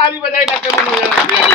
ताली बजाई डॉक्टर मनोज तिवारी।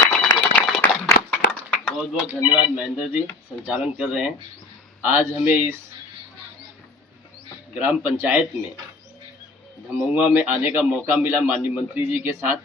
बहुत बहुत धन्यवाद महेंद्र जी, संचालन कर रहे हैं। आज हमें इस ग्राम पंचायत में धमउआ में आने का मौका मिला माननीय मंत्री जी के साथ।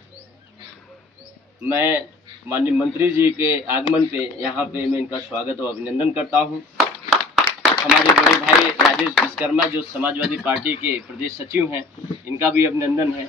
मैं माननीय मंत्री जी के आगमन पे यहाँ पे मैं इनका स्वागत और अभिनंदन करता हूँ। हमारे बड़े भाई राजेश विश्वकर्मा जो समाजवादी पार्टी के प्रदेश सचिव हैं, इनका भी अभिनंदन है।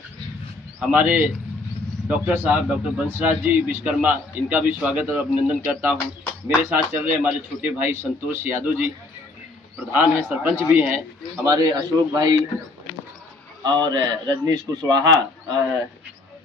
हमारे डॉक्टर साहब डॉक्टर बंसराज जी विश्वकर्मा, इनका भी स्वागत और अभिनंदन करता हूँ। मेरे साथ चल रहे हमारे छोटे भाई संतोष यादव जी, प्रधान हैं, सरपंच भी हैं। हमारे अशोक भाई और रजनीश कुशवाहा,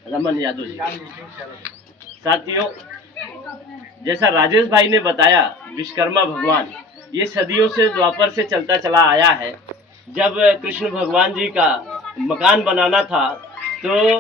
रमन यादव जी। साथियों, जैसा राजेश भाई ने बताया, विश्वकर्मा भगवान ये सदियों से द्वापर से चलता चला आया है। जब कृष्ण भगवान जी का मकान बनाना था तो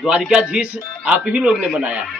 द्वारिकाधीश आप ही लोग ने बनाया है,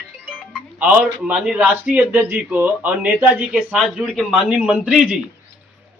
और माननीय राष्ट्रीय अध्यक्ष जी को और नेताजी के साथ जुड़ के माननीय मंत्री जी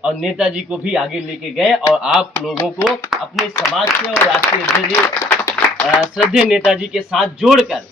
और नेताजी को भी आगे लेके गए, और आप लोगों को अपने समाज से और राष्ट्रीय अध्यक्ष जी श्रद्धेय नेताजी के साथ जोड़कर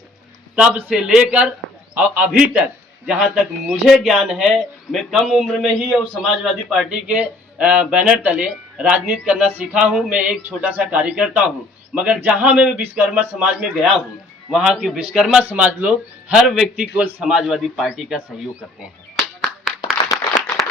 तब से लेकर और अभी तक, जहां तक मुझे ज्ञान है, मैं कम उम्र में ही और समाजवादी पार्टी के बैनर तले राजनीति करना सीखा हूं। मैं एक छोटा सा कार्यकर्ता हूं, मगर जहां मैं विश्वकर्मा समाज में गया हूं, वहां के विश्वकर्मा समाज लोग हर व्यक्ति को समाजवादी पार्टी का सहयोग करते हैं।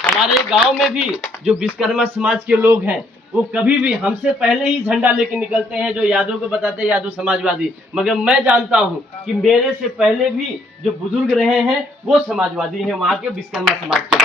हमारे गांव में भी जो विश्वकर्मा समाज के लोग हैं, वो कभी भी हमसे पहले ही झंडा लेके निकलते हैं। जो यादव को बताते हैं यादव समाजवादी, मगर मैं जानता हूं कि मेरे से पहले भी जो बुजुर्ग रहे हैं वो समाजवादी हैं, वहां के विश्वकर्मा समाज के।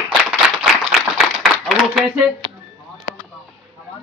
और वो कैसे?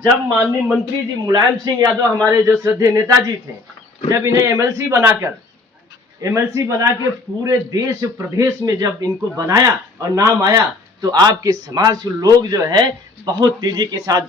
जब माननीय मंत्री जी मुलायम सिंह यादव, हमारे जो श्रद्धेय नेताजी थे, जब इन्हें एमएलसी बना के पूरे देश प्रदेश में जब इनको बनाया और नाम आया, तो आपके समाज के लोग जो है बहुत तेजी के साथ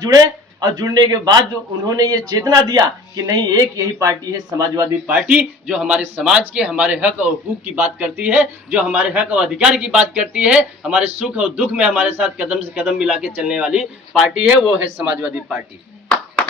जुड़े, और जुड़ने के बाद उन्होंने ये चेतना दिया कि नहीं, एक यही पार्टी है समाजवादी पार्टी, जो हमारे समाज के, हमारे हक और हुकूक की बात करती है, जो हमारे हक और अधिकार की बात करती है, हमारे सुख और दुख में हमारे साथ कदम से कदम मिला के चलने वाली पार्टी है, वो है समाजवादी पार्टी।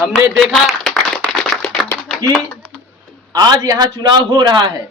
हमने देखा कि आज यहाँ चुनाव हो रहा है,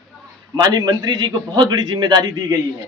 माननीय मंत्री जी को बहुत बड़ी जिम्मेदारी दी गई है,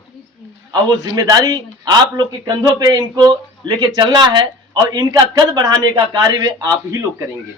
और वो जिम्मेदारी आप लोग के कंधों पे इनको लेके चलना है, और इनका कद बढ़ाने का कार्य आप ही लोग करेंगे।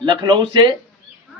लखनऊ से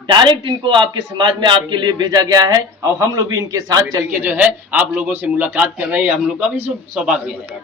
डायरेक्ट इनको आपके समाज में आपके लिए भेजा गया है, और हम लोग भी इनके साथ चल के जो है आप लोगों से मुलाकात कर रहे हैं। हम लोग का भी सौभाग्य है।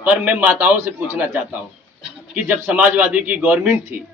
पर मैं माताओं से पूछना चाहता हूँ कि जब समाजवादी की गवर्नमेंट थी,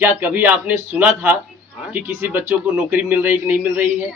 क्या कभी आपने सुना था कि किसी बच्चों को नौकरी मिल रही कि नहीं मिल रही है?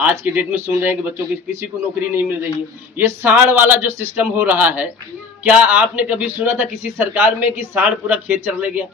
आज के डेट में सुन रहे हैं कि बच्चों की किसी को नौकरी नहीं मिल रही है। ये साढ़ वाला जो सिस्टम हो रहा है, क्या आपने कभी सुना था किसी सरकार में कि साढ़ पूरा खेत चल ले गया?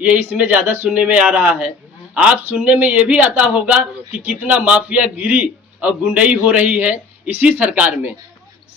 ये इसमें ज्यादा सुनने में आ रहा है। आप सुनने में ये भी आता होगा कि कितना माफियागिरी और गुंडई हो रही है इसी सरकार में,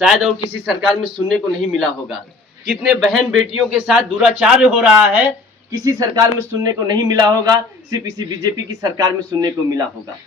शायद और किसी सरकार में सुनने को नहीं मिला होगा। कितने बहन बेटियों के साथ दुराचार हो रहा है, किसी सरकार में सुनने को नहीं मिला होगा, सिर्फ इसी बीजेपी की सरकार में सुनने को मिला होगा।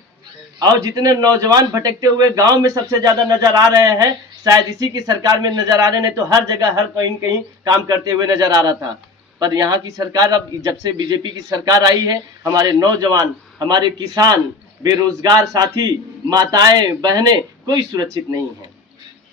और जितने नौजवान भटकते हुए गांव में सबसे ज्यादा नजर आ रहे हैं, शायद इसी की सरकार में नजर आ रहे, नहीं तो हर जगह हर कहीं कहीं काम करते हुए नजर आ रहा था। पर यहाँ की सरकार, अब जब से बीजेपी की सरकार आई है, हमारे नौजवान, हमारे किसान, बेरोजगार साथी, माताएं बहनें कोई सुरक्षित नहीं है।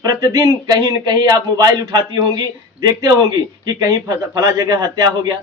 प्रतिदिन कहीं न कहीं आप मोबाइल उठाती होंगी, देखते होंगी कि कहीं फला जगह हत्या हो गया,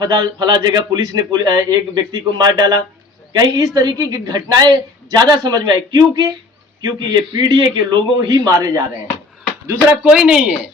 फला जगह पुलिस ने एक व्यक्ति को मार डाला। कहीं इस तरीके की घटनाएं ज्यादा समझ में आई। क्योंकि ये पीडीए के लोगों ही मारे जा रहे हैं, दूसरा कोई नहीं है।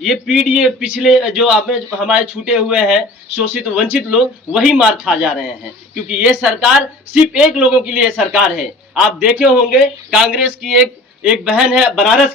ये पीडीए पिछले जो हमारे छूटे हुए हैं, शोषित वंचित लोग, वही मार खा जा रहे हैं। क्योंकि ये सरकार सिर्फ एक लोगों के लिए सरकार है। आप देखे होंगे कांग्रेस की एक बहन है, बनारस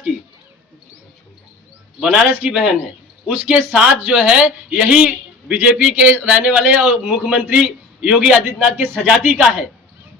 की बहन है, उसके साथ जो है यही बीजेपी के रहने वाले और मुख्यमंत्री योगी आदित्यनाथ के सजाती का है।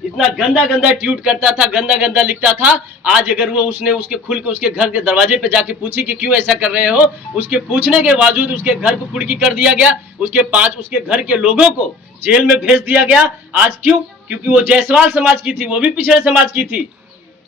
इतना गंदा ट्वीट करता था, गंदा लिखता था। आज अगर वो उसके खुल के उसके घर के दरवाजे पे जाके पूछी कि क्यों ऐसा कर रहे हो, उसके पूछने के बावजूद उसके घर को कुर्की कर दिया गया, उसके घर के लोगों को जेल में भेज दिया गया। आज क्यों? क्योंकि वो जायसवाल समाज की थी, वो भी पिछड़े समाज की थी।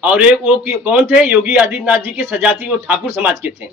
और वो कौन थे? योगी आदित्यनाथ जी के सजाती, वो ठाकुर समाज के थे।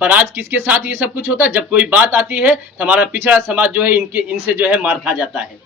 पर आज किसके साथ ये सब कुछ होता है? जब कोई बात आती है तो हमारा पिछड़ा समाज जो है इनसे जो है मार खा जाता है।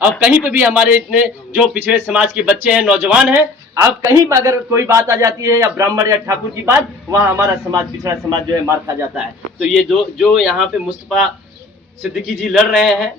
और कहीं पे भी हमारे इतने जो पिछड़े समाज के बच्चे हैं, नौजवान हैं, अब कहीं पर अगर कोई बात आ जाती है या ब्राह्मण या ठाकुर की बात, वहाँ हमारा समाज, पिछड़ा समाज जो है मार खा जाता है। तो ये जो यहाँ पे मुस्तफा सिद्दीकी जी लड़ रहे हैं,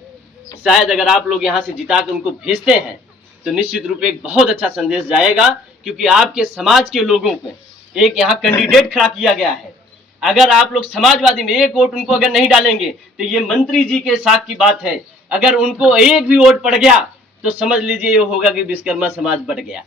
शायद अगर आप लोग यहाँ से जिता कर उनको भेजते हैं तो निश्चित रूप एक बहुत अच्छा संदेश जाएगा, क्योंकि आपके समाज के लोगों को एक यहाँ कैंडिडेट खड़ा किया गया है। अगर आप लोग समाजवादी में एक वोट उनको अगर नहीं डालेंगे तो ये मंत्री जी के साथ की बात है, अगर उनको एक भी वोट पड़ गया तो समझ लीजिए ये होगा कि विश्वकर्मा समाज बढ़ गया।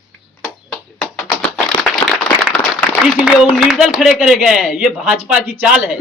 इसलिए वो निर्दल खड़े करे गए हैं। ये भाजपा की चाल है,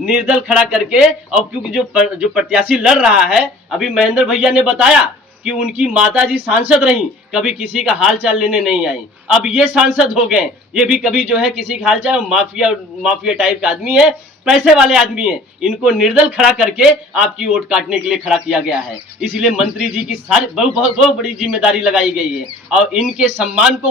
निर्दल खड़ा करके। और क्योंकि जो प्रत्याशी लड़ रहा है, अभी महेंद्र भैया ने बताया कि उनकी माताजी सांसद रहीं, कभी किसी का हालचाल लेने नहीं आई। अब ये सांसद हो गए, ये भी कभी जो है किसी का हालचाल, माफिया टाइप का आदमी है, पैसे वाले आदमी है। इनको निर्दल खड़ा करके आपकी वोट काटने के लिए खड़ा किया गया है। इसलिए मंत्री जी की सारी बहुत बड़ी जिम्मेदारी लगाई गई है और इनके सम्मान को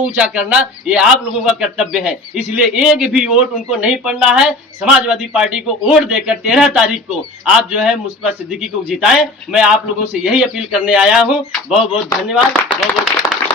ऊंचा करना ये आप लोगों का कर्तव्य है। इसलिए एक भी वोट उनको नहीं पड़ना है। समाजवादी पार्टी को वोट देकर 13 तारीख को आप जो है मुस्तफा सिद्दीकी को जिताएं। मैं आप लोगों से यही अपील करने आया हूँ। बहुत बहुत धन्यवाद।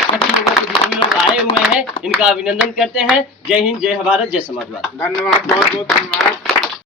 सभी लोगों के जितने लोग आए हुए हैं इनका अभिनंदन करते हैं। जय हिंद, जय भारत, जय समाजवाद। धन्यवाद, बहुत बहुत धन्यवाद।